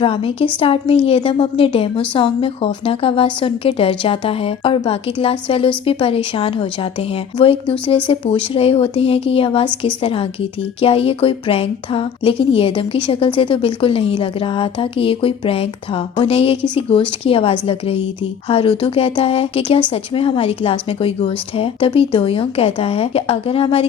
ड्रामे के स्टार्ट में येदम अपने डेमो सॉन्ग में खौफनाक आवाज सुन के डर जाता है और बाकी क्लास फेलोज भी परेशान हो जाते हैं। वो एक दूसरे से पूछ रहे होते हैं कि ये आवाज किस तरह की थी, क्या ये कोई प्रैंक था। लेकिन येदम की शक्ल से तो बिल्कुल नहीं लग रहा था कि ये कोई प्रैंक था। उन्हें ये किसी गोश्त की आवाज लग रही थी। हारुतु कहता है कि क्या सच में हमारी क्लास में कोई गोश्त है। तभी दोयोंग कहता है कि अगर हमारी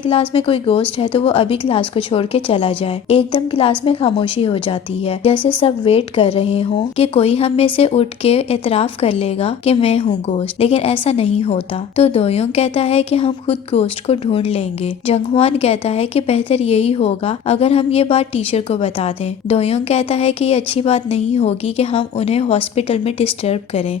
क्लास में कोई गोश्त है तो वो अभी क्लास को छोड़ के चला जाए। एकदम क्लास में खामोशी हो जाती है, जैसे सब वेट कर रहे हो कि कोई हम में से उठ के एतराफ कर लेगा कि मैं हूँ गोश्त, लेकिन ऐसा नहीं होता। तो दोयोंग कहता है कि हम खुद गोश्त को ढूंढ लेंगे। जंगहवान कहता है कि बेहतर यही होगा अगर हम ये बात टीचर को बता दें। दोयोंग कहता है कि ये अच्छी बात नहीं होगी कि हम उन्हें हॉस्पिटल में डिस्टर्ब करें।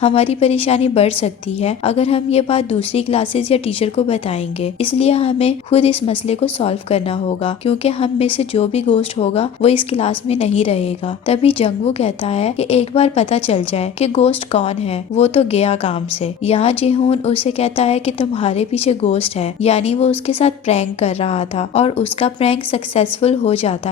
हमारी परेशानी बढ़ सकती है अगर हम ये बात दूसरी क्लासेस या टीचर को बताएंगे, इसलिए हमें खुद इस मसले को सॉल्व करना होगा, क्योंकि हम में से जो भी गोश्त होगा वो इस क्लास में नहीं रहेगा। तभी जंगवू कहता है कि एक बार पता चल जाए कि गोश्त कौन है वो तो गया काम से। यहाँ जिहोन उसे कहता है कि तुम्हारे पीछे गोश्त है, यानी वो उसके साथ प्रैंक कर रहा था और उसका प्रैंक सक्सेसफुल हो जाता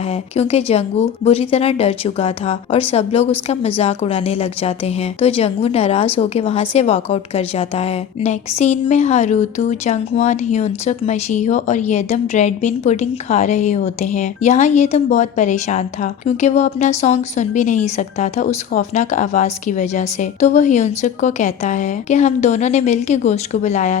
है क्योंकि जंगवू बुरी तरह डर चुका था और सब लोग उसका मजाक उड़ाने लग जाते हैं। तो जंगवू नाराज होकर वहाँ से वॉकआउट कर जाता है। नेक्स्ट सीन में हारुतु, जंगहवान, ह्योनसुक, मशीहो और येदम रेड बीन पुडिंग खा रहे होते हैं। यहाँ येदम बहुत परेशान था क्योंकि वो अपना सॉन्ग सुन भी नहीं सकता था उस खौफनाक आवाज की वजह से। तो वो ह्योनसुक को कहता है कि हम दोनों ने मिलकर गोश्त को बुलाया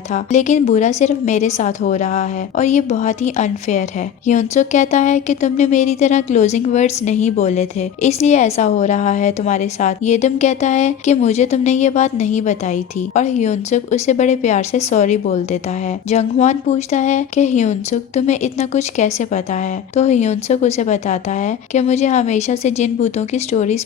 था, लेकिन बुरा सिर्फ मेरे साथ हो रहा है और ये बहुत ही अनफेयर है। ह्योनसुक कहता है कि तुमने मेरी तरह क्लोजिंग वर्ड्स नहीं बोले थे, इसलिए ऐसा हो रहा है तुम्हारे साथ। येदम कहता है कि मुझे तुमने ये बात नहीं बताई थी और ह्योनसुक उसे बड़े प्यार से सॉरी बोल देता है। जंगहवान पूछता है कि ह्योनसुक तुम्हें इतना कुछ कैसे पता है। तो ह्योनसुक उसे बताता है कि मुझे हमेशा से जिन भूतों की स्टोरीज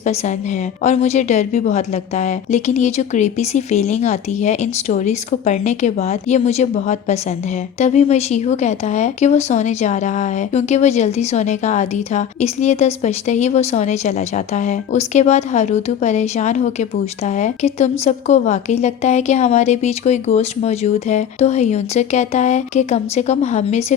पसंद हैं और मुझे डर भी बहुत लगता है, लेकिन ये जो क्रीपी सी फीलिंग आती है इन स्टोरीज को पढ़ने के बाद, ये मुझे बहुत पसंद है। तभी मशीहो कहता है कि वो सोने जा रहा है क्योंकि वो जल्दी सोने का आदी था, इसलिए 10 बजते ही वो सोने चला जाता है। उसके बाद हारुतु परेशान होके पूछता है कि तुम सबको वाकई लगता है कि हमारे बीच कोई गोश्त मौजूद है। तो ह्योनसुक कहता है कि कम से कम हम में से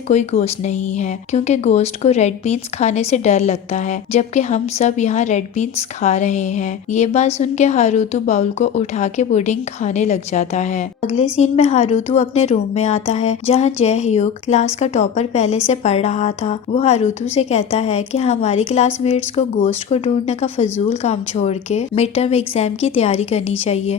कोई गोश्त नहीं है, क्योंकि गोश्त को रेड बीन्स खाने से डर लगता है, जबकि हम सब यहाँ रेड बीन्स खा रहे हैं। ये बात सुन के हारुतु बाउल को उठा के पुडिंग खाने लग जाता है। अगले सीन में हारुतु अपने रूम में आता है जहाँ जय ह्यूक, क्लास का टॉपर, पहले से पढ़ रहा था। वो हारुतु से कहता है कि हमारी क्लासमेट्स को गोश्त को ढूंढने का फजूल काम छोड़ के मिड टर्म एग्जाम की तैयारी करनी चाहिए,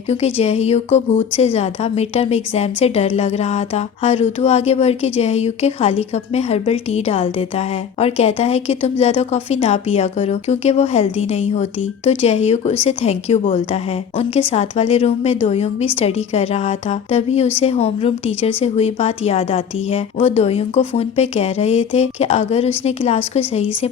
क्योंकि जय ह्यूक को भूत से ज्यादा मिड टर्म एग्जाम से डर लग रहा था। हारुतु आगे बढ़ के जय ह्यूक के खाली कप में हर्बल टी डाल देता है और कहता है कि तुम ज्यादा कॉफी ना पिया करो क्योंकि वो हेल्दी नहीं होती। तो जयह्यूक उसे थैंक यू बोलता है। उनके साथ वाले रूम में दोयोंग भी स्टडी कर रहा था। तभी उसे होमरूम टीचर से हुई बात याद आती है। वो दोयोंग को फोन पे कह रहे थे कि अगर उसने क्लास को सही से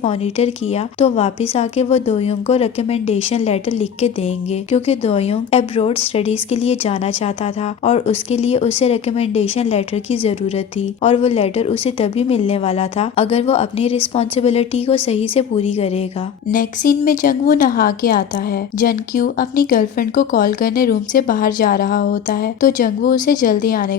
मॉनिटर किया तो वापस आके वो दोयोंग को रिकमेंडेशन लेटर लिख के देंगे, क्योंकि दोयोंग अब्रॉड स्टडीज के लिए जाना चाहता था और उसके लिए उसे रिकमेंडेशन लेटर की जरूरत थी और वो लेटर उसे तभी मिलने वाला था अगर वो अपनी रिस्पॉन्सिबिलिटी को सही से पूरी करेगा। नेक्स्ट सीन में जंगवू नहा के आता है। जनक्यू अपनी गर्लफ्रेंड को कॉल करने रूम से बाहर जा रहा होता है, तो जंगवू उसे जल्दी आने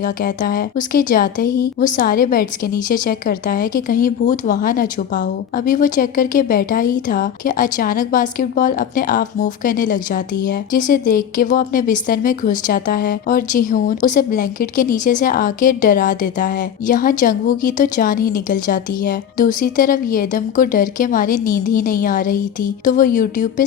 का कहता है। उसके जाते ही वो सारे बेड्स के नीचे चेक करता है कि कहीं भूत वहाँ न छुपा हो। अभी वो चेक करके बैठा ही था कि अचानक बास्केटबॉल अपने आप मूव करने लग जाती है, जिसे देख के वो अपने बिस्तर में घुस जाता है और जिहोन उसे ब्लैंकेट के नीचे से आके डरा देता है। यहाँ जंगवू की तो जान ही निकल जाती है। दूसरी तरफ येदम को डर के मारे नींद ही नहीं आ रही थी, तो वो यूट्यूब पे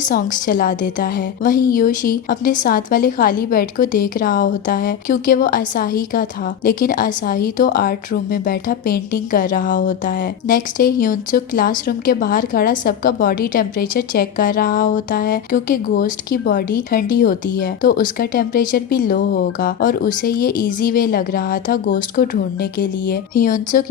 सॉन्ग्स चला देता है। वहीं योशी अपने साथ वाले खाली बेड को देख रहा होता है क्योंकि वो असाही का था, लेकिन असाही तो आर्ट रूम में बैठा पेंटिंग कर रहा होता है। नेक्स्ट डे ह्योनसुक क्लासरूम के बाहर खड़ा सबका बॉडी टेम्परेचर चेक कर रहा होता है, क्योंकि गोश्त की बॉडी ठंडी होती है तो उसका टेम्परेचर भी लो होगा और उसे ये इजी वे लग रहा था गोश्त को ढूंढने के लिए। ह्योनसुक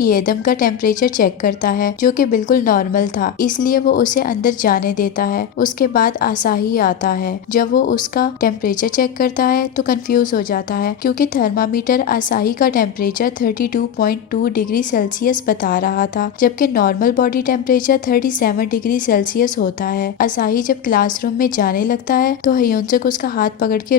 येदम का टेम्परेचर चेक करता है जो कि बिल्कुल नॉर्मल था, इसलिए वो उसे अंदर जाने देता है। उसके बाद असाही आता है। जब वो उसका टेम्परेचर चेक करता है तो कंफ्यूज हो जाता है क्योंकि थर्मामीटर असाही का टेम्परेचर 32.2 डिग्री सेल्सियस बता रहा था, जबकि normal body temperature 37 degree Celsius होता है। असाही जब क्लासरूम में जाने लगता है तो ह्योनसुक उसका हाथ पकड़ के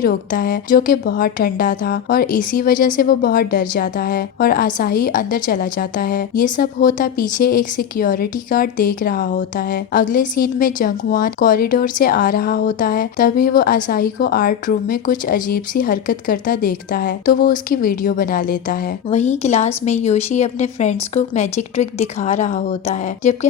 रोकता है, जो कि बहुत ठंडा था और इसी वजह से वो बहुत डर जाता है और असाही अंदर चला जाता है। ये सब होता पीछे एक सिक्योरिटी गार्ड देख रहा होता है। अगले सीन में जंगहवान कॉरिडोर कॉरिडोर से आ रहा होता है। तभी वो असाही को आर्ट रूम में कुछ अजीब सी हरकत करता देखता है, तो वो उसकी वीडियो बना लेता है। वहीं क्लास में योशी अपने फ्रेंड्स को मैजिक ट्रिक दिखा रहा होता है, जबकि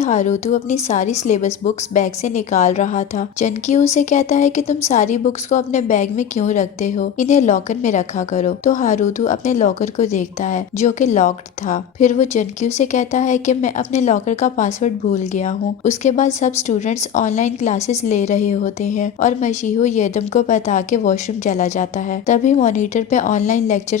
हारुतु अपनी सारी सिलेबस बुक्स बैग से निकाल रहा था। जंकी उसे कहता है कि तुम सारी बुक्स को अपने बैग में क्यों रखते हो, इन्हें लॉकर में रखा करो। तो हारुतु अपने लॉकर को देखता है जो कि लॉक्ड था। फिर वो जंकी से कहता है कि मैं अपने लॉकर का पासवर्ड भूल गया हूँ। उसके बाद सब स्टूडेंट्स ऑनलाइन क्लासेस ले रहे होते हैं और मशीहो येदम को बता के वॉशरूम चला जाता है। तभी मॉनिटर पे ऑनलाइन लेक्चर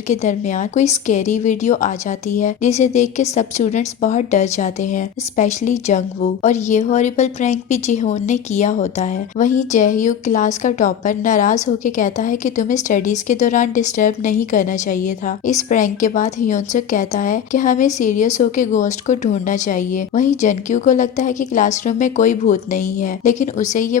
के दरमियान कोई स्केरी वीडियो आ जाती है, जिसे देख के सब स्टूडेंट्स बहुत डर जाते हैं, स्पेशली जंगवू। और ये हॉरिबल प्रैंक भी जिहोन ने किया होता है। वहीं जयह्यूक क्लास का टॉपर नाराज होके कहता है कि तुम्हें स्टडीज के दौरान डिस्टर्ब नहीं करना चाहिए था। इस प्रैंक के बाद हियोनसुक कहता है कि हमें सीरियस होके गोस्ट को ढूंढना चाहिए। वहीं जंक्यू को लगता है कि क्लासरूम में कोई भूत नहीं है, लेकिन उसे ये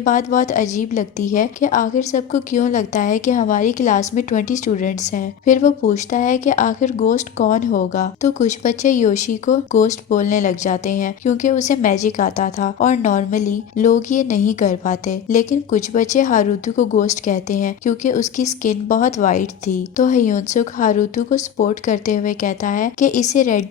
बात बहुत अजीब लगती है कि आखिर सबको क्यों लगता है कि हमारी क्लास में 20 स्टूडेंट्स हैं। फिर वो पूछता है कि आखिर गोस्ट कौन होगा, तो कुछ बच्चे योशी को गोस्ट बोलने लग जाते हैं क्योंकि उसे मैजिक आता था और नॉर्मली लोग ये नहीं कर पाते। लेकिन कुछ बच्चे हारुतु को गोस्ट कहते हैं क्योंकि उसकी स्किन बहुत वाइट थी। तो हियोनसुक हारुतु को सपोर्ट करते हुए कहता है कि इसे रेड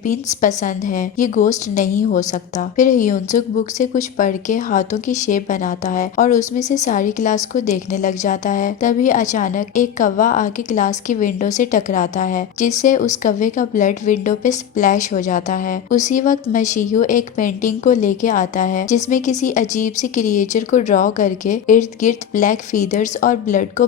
बीन्स पसंद है, ये गोस्ट नहीं हो सकता। फिर हियोनसुक बुक से कुछ पढ़ के हाथों की शेप बनाता है और उसमें से सारी क्लास को देखने लग जाता है। तभी अचानक एक कौवा आके क्लास की विंडो से टकराता है, जिससे उस कौवे का ब्लड विंडो पे स्प्लैश हो जाता है। उसी वक्त मशीहो एक पेंटिंग को लेके आता है जिसमें किसी अजीब सी क्रिएचर को ड्रॉ करके इर्द गिर्द ब्लैक फीदर्स और ब्लड को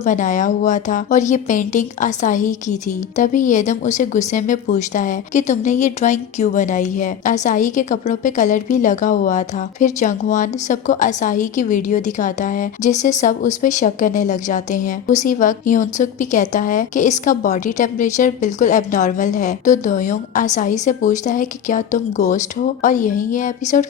बनाया हुआ था और ये पेंटिंग असाही की थी। तभी येदम उसे गुस्से में पूछता है कि तुमने ये ड्राइंग क्यों बनाई है। असाही के कपड़ों पे कलर भी लगा हुआ था। फिर जंगवान सबको असाही की वीडियो दिखाता है, जिससे सब उस पे शक करने लग जाते हैं। उसी वक्त योनसुक भी कहता है कि इसका बॉडी टेम्परेचर बिल्कुल एबनॉर्मल है। तो दोयोंग असाही से पूछता है कि क्या तुम गोस्ट हो, और यहीं ये एपिसोड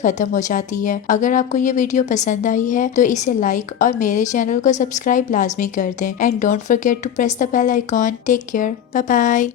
खत्म हो जाती है। अगर आपको ये वीडियो पसंद आई है तो इसे लाइक और मेरे चैनल को सब्सक्राइब लाजमी कर दें। And don't forget to press the bell icon. Take care, bye bye.